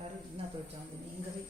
കറി ഇന്നത്തെ വെച്ചാൽ മതി, മീൻകറി.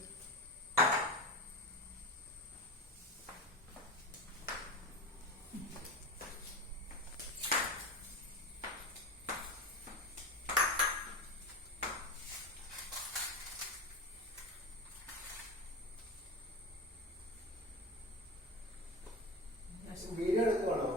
വീഡിയോ എടുക്കുവാണോ?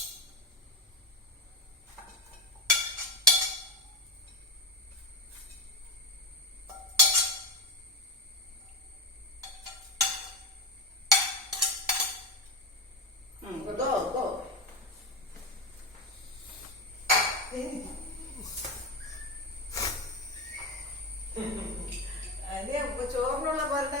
ചോറിനുള്ള പോരട്ടെ,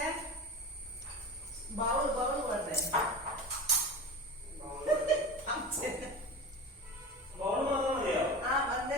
ബൗള് പോരട്ടെ.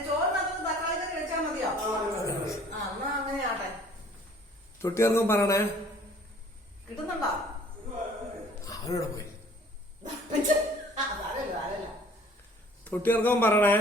ചോറിനകത്ത് തക്കാളി കറി വെച്ചാൽ മതിയോ? എന്നാ അങ്ങനെ ആട്ടെ. തൊട്ടിയാർക്കും പറയണേ. കിട്ടുന്നുണ്ടോ? അവനോട് പോയി അതല്ല തൊട്ടിയാർക്കും പറയണേ.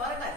പോരട്ടെ.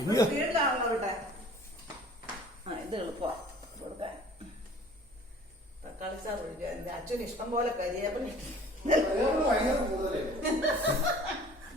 എനിക്ക് വീട്ടിലാണല്ലോ ഇവിടെ. ഇത് എളുപ്പമാ കൊടുക്കാൻ. തക്കാളി സാർ ഒഴിക്കുക. എന്റെ അച്ഛന് ഇഷ്ടം പോലെ കരിയേപ്പില.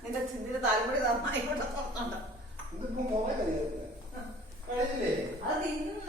നിന്റെ ചിന്തിന്റെ തലമുടി നന്നായിക്കോട്ടെ. അത് തിന്നു